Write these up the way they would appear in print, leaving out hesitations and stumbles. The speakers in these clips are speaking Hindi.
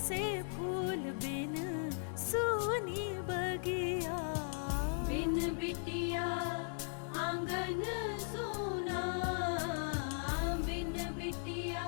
से फूल बिन सूनी बगिया, बिन बिटिया आंगन सूना, बिन बिटिया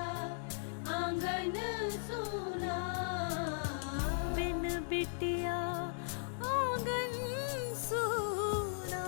आंगन सूना, बिन बिटिया आंगन सूना।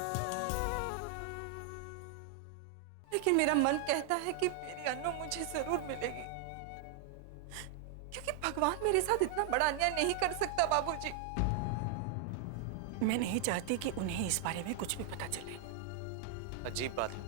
लेकिन मेरा मन कहता है कि मेरी अनु मुझे जरूर मिलेगी, क्योंकि भगवान मेरे साथ इतना बड़ा अन्याय नहीं कर सकता बाबूजी। मैं नहीं चाहती कि उन्हें इस बारे में कुछ भी पता चले। अजीब बात है,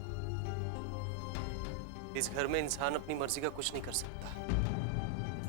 इस घर में इंसान अपनी मर्जी का कुछ नहीं कर सकता।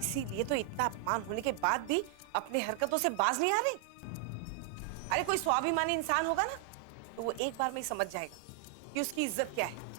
इसीलिए तो इतना अपमान होने के बाद भी अपनी हरकतों से बाज नहीं आ रही। अरे कोई स्वाभिमानी इंसान होगा ना, तो वो एक बार में ही समझ जाएगा कि उसकी इज्जत क्या है।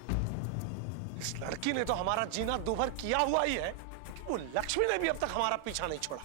इस लड़की ने तो हमारा जीना दूभर किया हुआ ही है कि वो लक्ष्मी ने भी अब तक हमारा पीछा नहीं छोड़ा।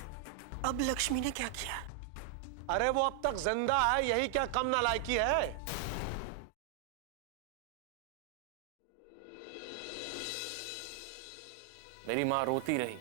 अब लक्ष्मी ने क्या किया? अरे वो अब तक जिंदा है, यही क्या कम नालायकी है। मेरी माँ रोती रही,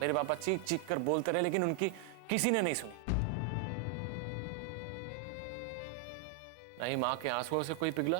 मेरे पापा चीख चीख कर बोलते रहे, लेकिन उनकी किसी ने नहीं सुनी। ना ही माँ के आंसुओं से कोई पिघला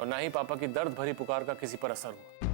और ना ही पापा की दर्द भरी पुकार का किसी पर असर हुआ।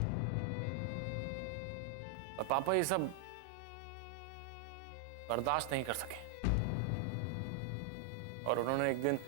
और पापा ये सब बर्दाश्त नहीं कर सके और उन्होंने एक दिन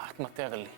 आत्महत्या कर ली।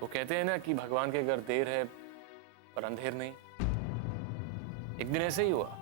वो कहते हैं ना कि भगवान के घर देर है पर अंधेर नहीं। एक दिन ऐसे ही हुआ,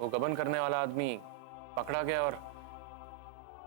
वो गबन करने वाला आदमी पकड़ा गया और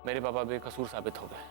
मेरे पापा बेकसूर साबित हो गए।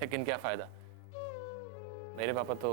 लेकिन क्या फायदा, मेरे पापा तो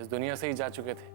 इस दुनिया से ही जा चुके थे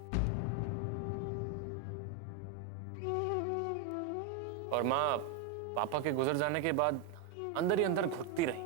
और माँ पापा के गुजर जाने के बाद अंदर ही अंदर घुटती रही।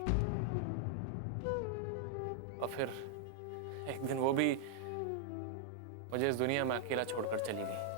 और फिर एक दिन वो भी मुझे इस दुनिया में अकेला छोड़कर चली गई।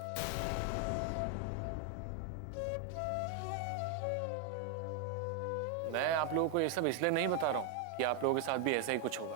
मैं आप लोगों को ये सब इसलिए नहीं बता रहा हूं कि आप लोगों के साथ भी ऐसा ही कुछ होगा,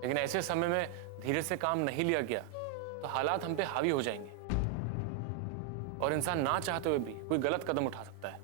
लेकिन ऐसे समय में धीरे से काम नहीं लिया गया तो हालात हम पे हावी हो जाएंगे और इंसान ना चाहते हुए भी कोई गलत कदम उठा सकता है,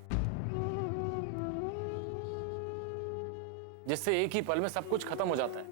जिससे एक ही पल में सब कुछ खत्म हो जाता है।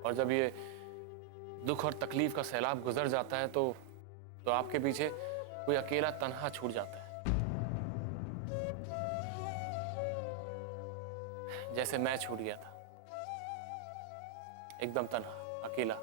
और जब ये दुख और तकलीफ का सैलाब गुजर जाता है तो आपके पीछे कोई अकेला तन्हा छूट जाता है। जैसे मैं छूट गया था, एकदम तन्हा, अकेला।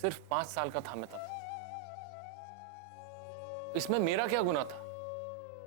सिर्फ 5 साल का था मैं तब। इसमें मेरा क्या गुनाह था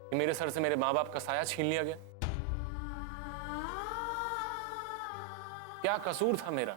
कि मेरे सर से मेरे माँ बाप का साया छीन लिया गया? क्या कसूर था मेरा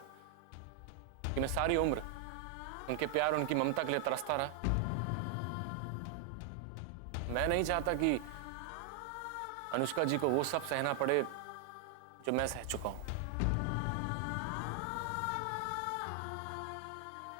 कि मैं सारी उम्र उनके प्यार, उनकी ममता के लिए तरसता रहा? मैं नहीं चाहता कि अनुष्का जी को वो सब सहना पड़े जो मैं सह चुका हूं।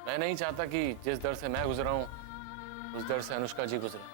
मैं नहीं चाहता कि जिस दर से मैं गुजरा हूं उस दर से अनुष्का जी गुजरे।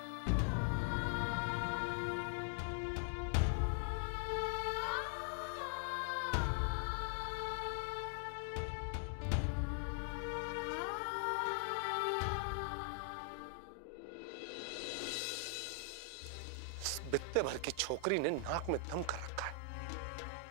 बित्ते भर की छोकरी ने नाक में दम कर रखा है,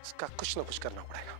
इसका कुछ ना कुछ करना पड़ेगा।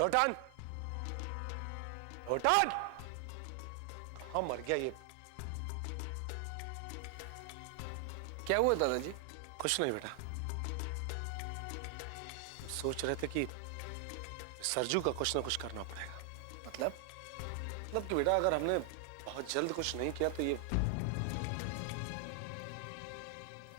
लोटन, लोटन, कहां मर गया ये? क्या हुआ दादाजी? कुछ नहीं बेटा, सोच रहे थे कि सरजू का कुछ ना कुछ करना पड़ेगा। मतलब कि बेटा अगर हमने बहुत जल्द कुछ नहीं किया तो ये।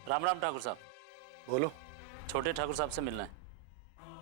राम राम ठाकुर साहब। बोलो। छोटे ठाकुर साहब से मिलना है।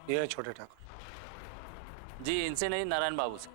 ये है छोटे ठाकुर जी, इनसे नहीं, नारायण बाबू से।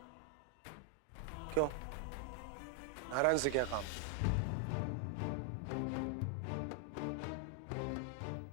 क्यों? नारायण से क्या काम?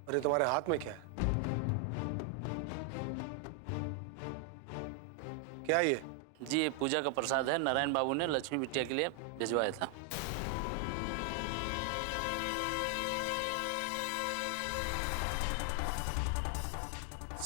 अरे तुम्हारे हाथ में क्या है? क्या ये? जी, ये पूजा का प्रसाद है, नारायण बाबू ने लक्ष्मी बिटिया के लिए भिजवाया था।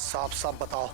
साफ साफ बताओ।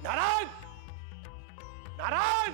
नारायण! नारायण!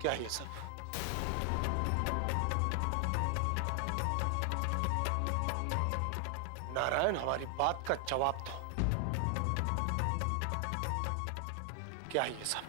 क्या है ये सब? नारायण, हमारी बात का जवाब दो। क्या है ये सब?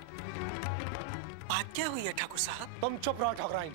बात क्या हुई है ठाकुर साहब? तुम चुप रहो ठाकुराइन।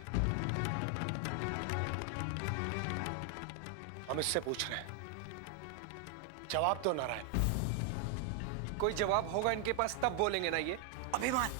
हम इससे पूछ रहे हैं, जवाब दो नारायण। कोई जवाब होगा इनके पास तब बोलेंगे ना ये। अभिमान।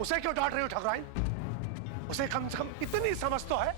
उसे क्यों डांट रही हो ठाकुराइन? उसे कम से कम इतनी समझ तो है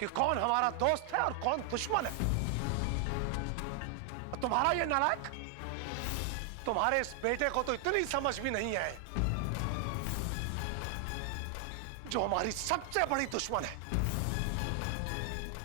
कि कौन हमारा दोस्त है और कौन दुश्मन है। और तुम्हारा ये नालायक, तुम्हारे इस बेटे को तो इतनी समझ भी नहीं है जो हमारी सबसे बड़ी दुश्मन है,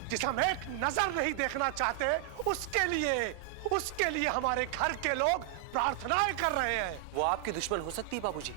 जिसे हम एक नजर नहीं देखना चाहते, उसके लिए हमारे घर के लोग प्रार्थनाएं कर रहे हैं। वो आपकी दुश्मन हो सकती है बाबूजी,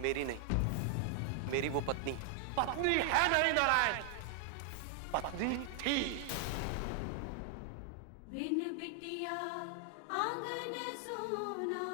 मेरी नहीं। मेरी वो पत्नी है। पत्नी है नहीं नारायण, पत्नी थी। बिन बिटिया आंगन सोना।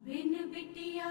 बिन बिटिया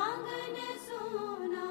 आंगन सोना।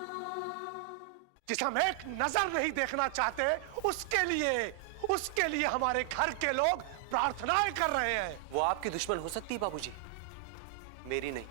जिसे हम एक नजर नहीं देखना चाहते, उसके लिए हमारे घर के लोग प्रार्थनाएं कर रहे हैं। वो आपकी दुश्मन हो सकती है बाबूजी, मेरी नहीं।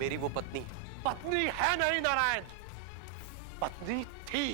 मेरी वो पत्नी है। पत्नी है नहीं नारायण, पत्नी थी।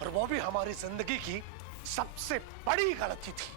और वो भी हमारी जिंदगी की सबसे बड़ी गलती थी,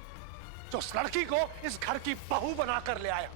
जो उस लड़की को इस घर की बहू बनाकर ले आया।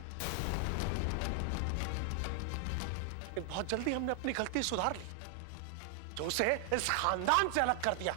लेकिन बहुत जल्दी हमने अपनी गलती सुधार ली, जो उसे इस खानदान से अलग कर दिया।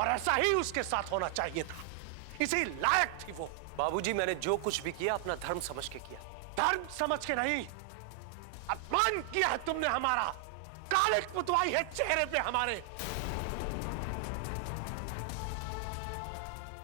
और ऐसा ही उसके साथ होना चाहिए था, इसी लायक थी वो। बाबूजी, मैंने जो कुछ भी किया अपना धर्म समझ के किया। धर्म समझ के नहीं, अपमान किया है तुमने हमारा। कालिक पुतवाई है चेहरे पे हमारे।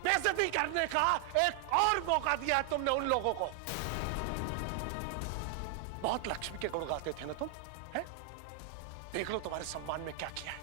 बेइज्जती करने का एक और मौका दिया है तुमने उन लोगों को। बहुत लक्ष्मी के गुण गाते थे ना तुम, हैं? देख लो तुम्हारे सम्मान में क्या किया है।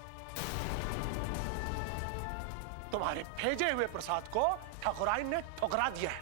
तुम्हारे भेजे हुए प्रसाद को ठाकुराइन ने ठुकरा दिया है।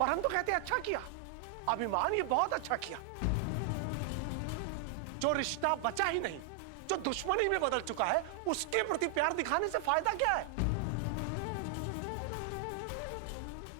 और हम तो कहते हैं अच्छा किया। अभिमान, ये बहुत अच्छा किया। जो रिश्ता बचा ही नहीं, जो दुश्मनी में बदल चुका है, उसके प्रति प्यार दिखाने से फायदा क्या है?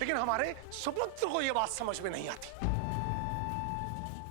लेकिन हमारे सुपुत्र को यह बात समझ में नहीं आती।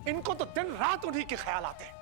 इनको तो दिन रात उन्हीं के ख्याल आते हैं,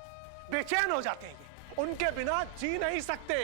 बेचैन हो जाते हैं। ये उनके बिना जी नहीं सकते।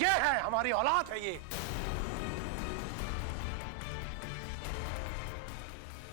ये है हमारी औलाद है ये।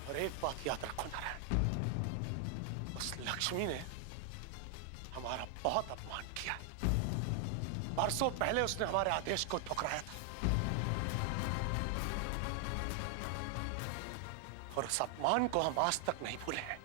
और एक बात याद रखो नारायण, उस लक्ष्मी ने हमारा बहुत अपमान किया। बरसों पहले उसने हमारे आदेश को ठुकराया था, और उस अपमान को हम आज तक नहीं भूले हैं।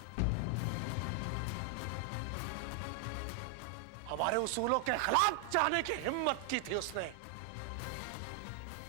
हमारे उसूलों के खिलाफ जाने की हिम्मत की थी उसने,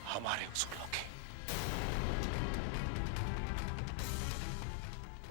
हमारे उसूलों की।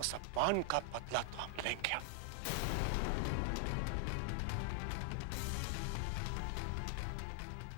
उस अपमान का बदला तो हम लेंगे अब।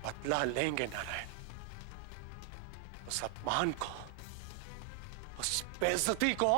बदला लेंगे नारायण, उस अपमान को, उस बेइज्जती को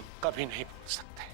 हम कभी नहीं भूल सकते,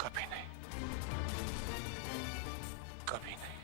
कभी नहीं, कभी नहीं।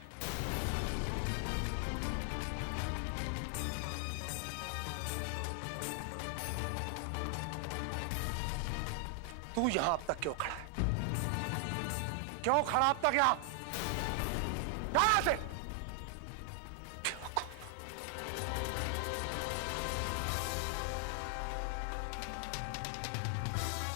तू यहां अब तक क्यों खड़ा है? क्यों खड़ा अब तक यहां? यहां से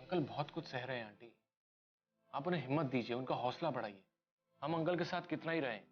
अंकल बहुत कुछ सह रहे हैं आंटी, आप उन्हें हिम्मत दीजिए, उनका हौसला बढ़ाइए। हम अंकल के साथ कितना ही रहें,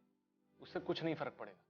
उससे कुछ नहीं फर्क पड़ेगा।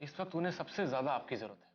इस वक्त उन्हें सबसे ज्यादा आपकी जरूरत है।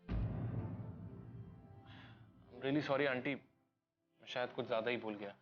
I'm really sorry आंटी, मैं शायद कुछ ज्यादा ही भूल गया।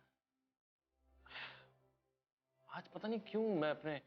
आज पता नहीं क्यों मैं अपने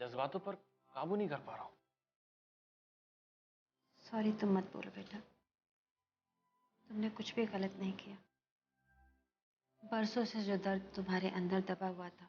जज्बातों पर काबू नहीं कर पा रहा हूं। सॉरी तुम मत बोलो बेटा, तुमने कुछ भी गलत नहीं किया। बरसों से जो दर्द तुम्हारे अंदर दबा हुआ था,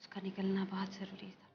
उसका निकलना बहुत जरूरी था।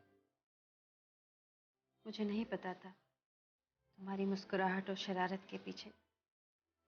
मुझे नहीं पता था तुम्हारी मुस्कुराहट और शरारत के पीछे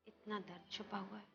इतना दर्द छुपा हुआ है।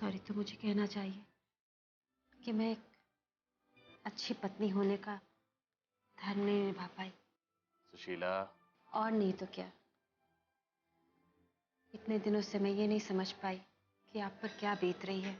सॉरी तो मुझे कहना चाहिए कि मैं एक अच्छी पत्नी होने का धर्म नहीं निभा पाई। सुशीला, और नहीं तो क्या, इतने दिनों से मैं ये नहीं समझ पाई कि आप पर क्या बीत रही है,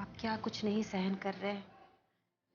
आप क्या कुछ नहीं सहन कर रहे हैं।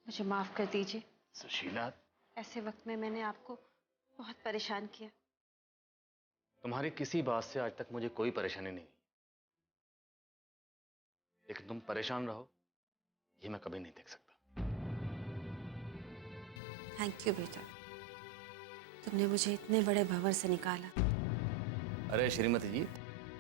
मुझे माफ कर दीजिए। सुशीला, ऐसे वक्त में मैंने आपको बहुत परेशान किया। तुम्हारी किसी बात से आज तक मुझे कोई परेशानी नहीं, लेकिन तुम परेशान रहो ये मैं कभी नहीं देख सकता। थैंक यू बेटा, तुमने मुझे इतने बड़े भंवर से निकाला। अरे श्रीमती जी,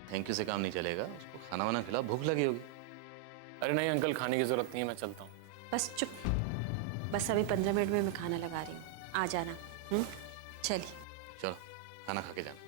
थैंक यू से काम नहीं चलेगा, उसको खाना वाना खिलाओ, भूख लगी होगी। अरे नहीं अंकल, खाने की जरूरत नहीं है, मैं चलता हूँ। बस चुप, बस अभी 15 मिनट में मैं खाना लगा रही हूँ, आ जाना। चलिए चलो खाना खा के जाना।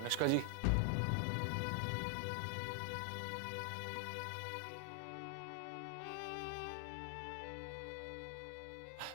अनुष्का जी,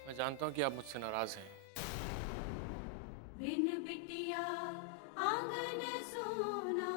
मैं जानता हूं कि आप मुझसे नाराज हैं। बिन बिटिया आंगन सोना।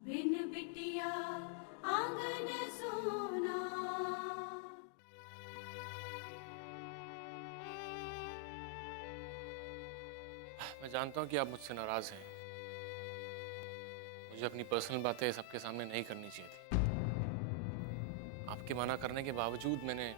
बिन बिटिया आंगन सोना। मैं जानता हूं कि आप मुझसे नाराज हैं। मुझे अपनी पर्सनल बातें सबके सामने नहीं करनी चाहिए थी। आपके मना करने के बावजूद मैंने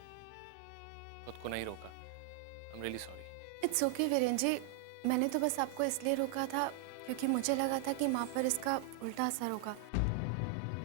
खुद को नहीं रोका। I am really sorry. It's okay Viren ji, मैंने तो बस आपको इसलिए रोका था क्योंकि मुझे लगा था कि माँ पर इसका उल्टा असर होगा।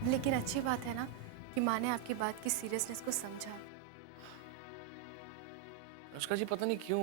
लेकिन अच्छी बात है ना कि माँ ने आपकी बात की सीरियसनेस को समझा। अनुष्का जी, पता नहीं क्यों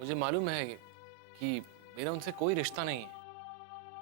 मुझे मालूम है कि मेरा उनसे कोई रिश्ता नहीं है,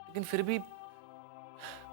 लेकिन फिर भी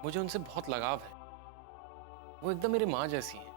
मुझे उनसे बहुत लगाव है। वो एकदम मेरी माँ जैसी है।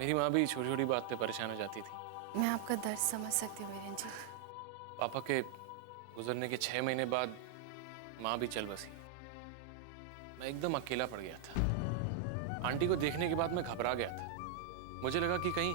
मेरी माँ भी छोटी छोटी बात पे परेशान हो जाती थी। मैं आपका दर्द समझ सकती हूँ वीरेन जी। पापा के गुजरने के 6 महीने बाद माँ भी चल बसी। मैं एकदम अकेला पड़ गया था। आंटी को देखने के बाद मैं घबरा गया था। मुझे लगा कि कहीं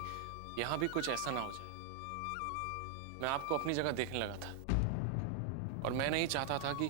यहाँ भी कुछ ऐसा ना हो जाए। मैं आपको अपनी जगह देखने लगा था और मैं नहीं चाहता था कि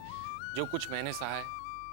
जो कुछ मैंने सहा है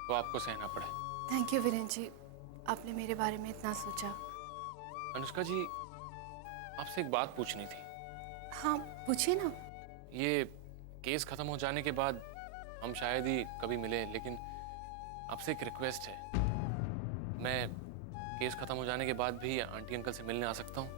वो आपको सहना पड़े। थैंक यू वीरेन जी, आपने मेरे बारे में इतना सोचा। अनुष्का जी, आपसे एक बात पूछनी थी। हाँ पूछिए ना। ये केस खत्म हो जाने के बाद हम शायद ही कभी मिले, लेकिन आपसे एक रिक्वेस्ट है। मैं केस खत्म हो जाने के बाद भी आंटी अंकल से मिलने आ सकता हूँ?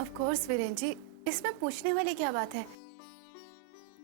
ऑफ कोर्स वीरेन जी, इसमें पूछने वाली क्या बात है।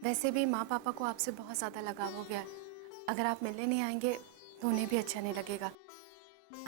वैसे भी माँ पापा को आपसे बहुत ज़्यादा लगाव हो गया है। अगर आप मिलने नहीं आएंगे तो उन्हें भी अच्छा नहीं लगेगा।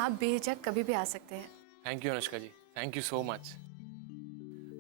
आप बेझिझक कभी भी आ सकते हैं। Thank you Anushka ji, thank you so much.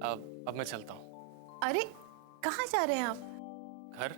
अब मैं चलता हूँ। अरे कहाँ जा रहे हैं आप? घर।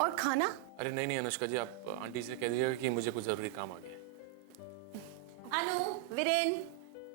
और खाना? अरे नहीं नहीं अनुष्का जी, आप आंटी से कह दीजिएगा कि मुझे कुछ जरूरी काम आ गया है। अनु, वीरेन,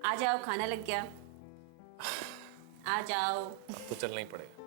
आ जाओ, खाना लग गया। आ जाओ। अब तो चलना ही पड़ेगा।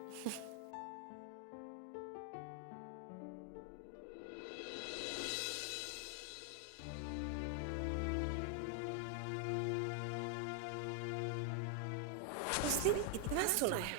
उस दिन इतना सुना है,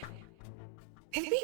फिर भी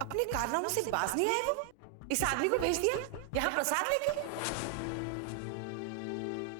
अपने कारनामों से बाज नहीं आए वो। इस आदमी को भेज दिया यहाँ प्रसाद लेके।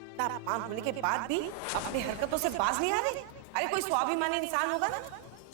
इतना अपमान होने के बाद भी अपनी हरकतों से बाज नहीं आ रहे। अरे कोई स्वाभिमानी इंसान होगा ना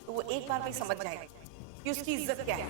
तो वो एक बार में समझ जाएगा कि उसकी इज्जत क्या है।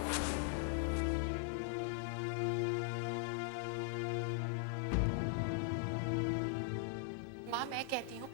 माँ मैं कहती हूँ,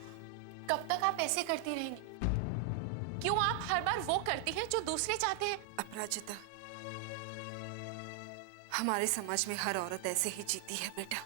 कब तक आप ऐसे करती रहेंगी? क्यों आप हर बार वो करती हैं जो दूसरे चाहते हैं? अपराजिता, हमारे समाज में हर औरत ऐसे ही जीती है बेटा।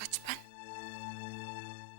बचपन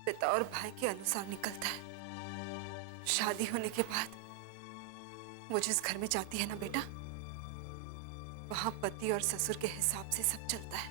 पिता और भाई के अनुसार निकलता है। शादी होने के बाद वो जिस घर में जाती है ना बेटा, वहां पति और ससुर के हिसाब से सब चलता है।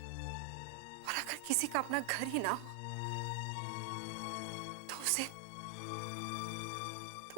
और अगर किसी का अपना घर ही ना हो तो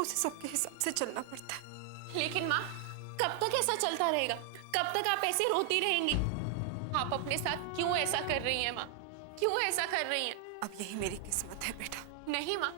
उसे सबके हिसाब से चलना पड़ता है। लेकिन माँ, कब तक ऐसा चलता रहेगा? कब तक आप ऐसे रोती रहेंगी? आप अपने साथ क्यों ऐसा कर रही हैं माँ? क्यों ऐसा कर रही हैं? अब यही मेरी किस्मत है बेटा। नहीं माँ,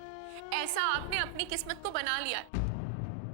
ऐसा आपने अपनी किस्मत को बना लिया है।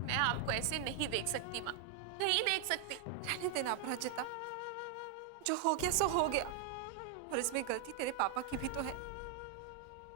मैं आपको ऐसे नहीं देख सकती माँ, नहीं देख सकती। रहने देना अपराजिता, जो हो गया सो हो गया। और इसमें गलती तेरे पापा की भी तो है।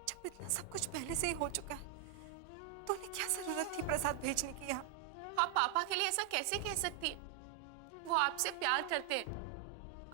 जब इतना सब कुछ पहले से ही हो चुका है तो उन्हें क्या जरूरत थी प्रसाद भेजने की यहाँ? आप पापा के लिए ऐसा कैसे कह सकती है? वो आपसे प्यार करते हैं,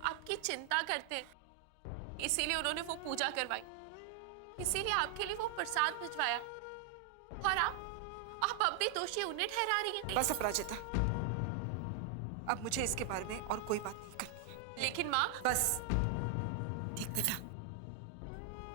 आपकी चिंता करते हैं, इसीलिए उन्होंने वो पूजा करवाई, इसीलिए आपके लिए वो प्रसाद भिजवाया। और आप अब भी दोषी उन्हें ठहरा रही हैं। बस अपराजिता, अब मुझे इसके बारे में और कोई बात नहीं करनी है। लेकिन माँ, बस ठीक बेटा,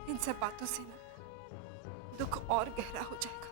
इन सब बातों से ना दुख और गहरा हो जाएगा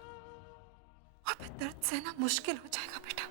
और फिर दर्द सहना मुश्किल हो जाएगा बेटा,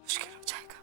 मुश्किल हो जाएगा।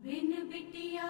बिन बिटिया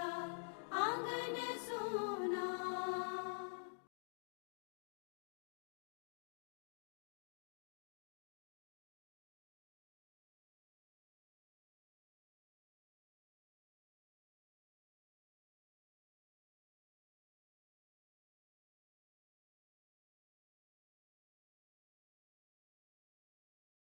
आंगन सोना।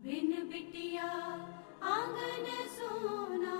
बिन बिटिया आंगन सोना।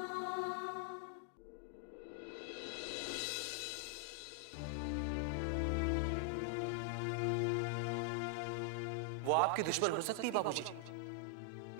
वो आपकी दुश्मन हो सकती है बाबूजी,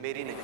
मेरी नहीं,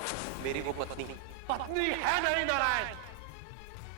मेरी वो पत्नी। पत्नी है नहीं नारायण,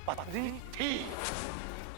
पत्नी थी।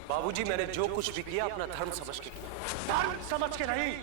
बाबूजी मैंने जो कुछ भी किया अपना धर्म समझ के किया। धर्म समझ के नहीं,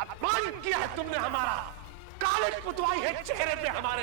अपमान किया है तुमने हमारा। काले पुतवाई है चेहरे पे हमारे।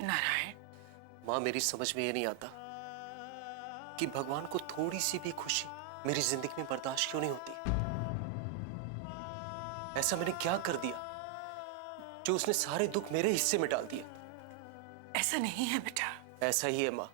नारायण, मां मेरी समझ में ये नहीं आता कि भगवान को थोड़ी सी भी खुशी मेरी जिंदगी में बर्दाश्त क्यों नहीं होती। ऐसा मैंने क्या कर दिया जो उसने सारे दुख मेरे हिस्से में डाल दिए? ऐसा नहीं है बेटा। ऐसा ही है माँ।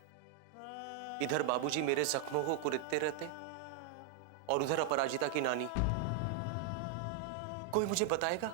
इधर बाबूजी मेरे जख्मों को कुरेदते रहते और उधर अपराजिता की नानी। कोई मुझे बताएगा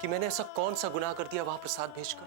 कि मैंने ऐसा कौन सा गुनाह कर दिया वहां प्रसाद भेजकर?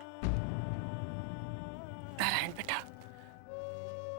नारायण बेटा,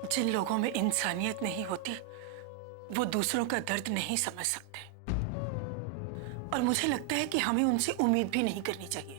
जिन लोगों में इंसानियत नहीं होती वो दूसरों का दर्द नहीं समझ सकते, और मुझे लगता है कि हमें उनसे उम्मीद भी नहीं करनी चाहिए।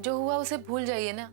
जो हुआ उसे भूल जाइए ना।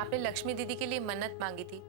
आपने लक्ष्मी दीदी के लिए मन्नत मांगी थी,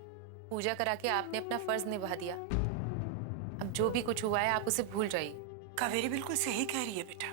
पूजा करा के आपने अपना फर्ज निभा दिया। अब जो भी कुछ हुआ है आप उसे भूल जाइए। कावेरी बिल्कुल सही कह रही है बेटा,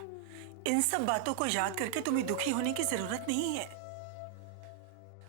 इन सब बातों को याद करके तुम्हें दुखी होने की जरूरत नहीं है।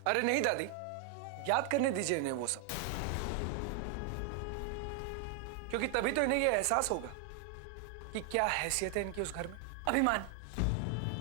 अरे नहीं दादी, याद करने दीजिए इन्हें वो सब, क्योंकि तभी तो इन्हें ये एहसास होगा कि क्या हैसियत है इनकी उस घर में। अभिमान,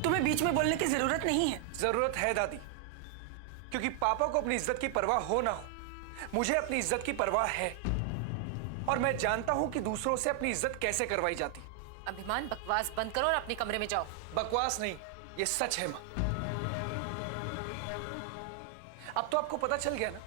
तुम्हें बीच में बोलने की जरूरत नहीं है। जरूरत है दादी, क्योंकि पापा को अपनी इज्जत की परवाह हो ना हो, मुझे अपनी इज्जत की परवाह है, और मैं जानता हूं कि दूसरों से अपनी इज्जत कैसे करवाई जाती। अभिमान, बकवास बंद करो और अपने कमरे में जाओ। बकवास नहीं, ये सच है मां। अब तो आपको पता चल गया ना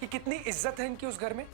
कि कितनी इज्जत है इनकी उस घर में,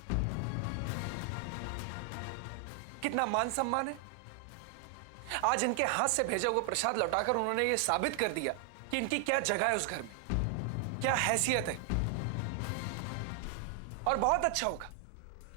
कितना मान सम्मान है। आज इनके हाथ से भेजा हुआ प्रसाद लौटाकर उन्होंने ये साबित कर दिया कि इनकी क्या जगह है उस घर में, क्या हैसियत है। और बहुत अच्छा होगा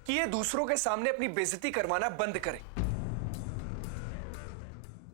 कि ये दूसरों के सामने अपनी बेइज्जती करवाना बंद करें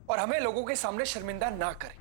और हमें लोगों के सामने शर्मिंदा ना करें।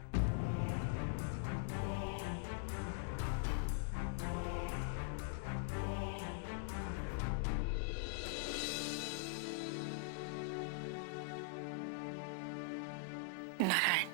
नारायण,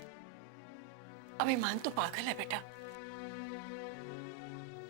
अभिमान तो पागल है बेटा,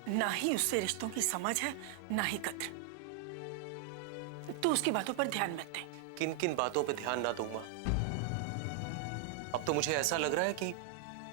ना ही उससे रिश्तों की समझ है ना ही कद्र। तू उसकी बातों पर ध्यान मत दे। किन किन बातों पे ध्यान ना दूंगा? अब तो मुझे ऐसा लग रहा है कि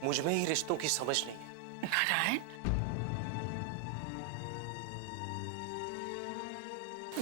मुझ में ही रिश्तों की समझ नहीं है। नारायण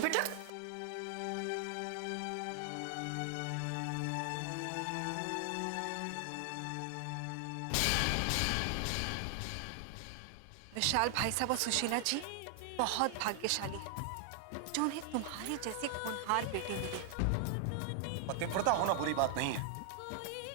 बेटा, विशाल भाई साहब और सुशीला जी बहुत भाग्यशाली है जो उन्हें तुम्हारी जैसी होनहार बेटी मिली। पतिव्रता होना बुरी बात नहीं है,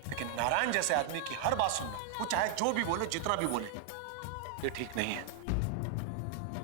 लेकिन नारायण जैसे आदमी की हर बात सुनना, वो चाहे जो भी बोले, जितना भी बोले, ये ठीक नहीं है।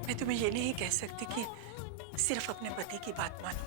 मैं तुम्हें ये नहीं कह सकती कि सिर्फ अपने पति की बात मानो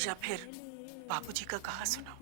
या फिर बाबूजी का कहा सुनो।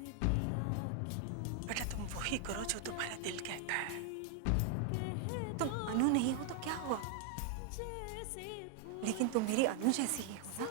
बेटा तुम वही करो जो तुम्हारा दिल कहता है। तुम अनु नहीं हो तो क्या हुआ, लेकिन तुम मेरी अनु जैसी ही हो ना।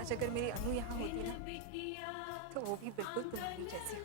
आज अगर मेरी अनु यहाँ होती ना तो वो भी बिल्कुल तुम्हारी जैसी हो।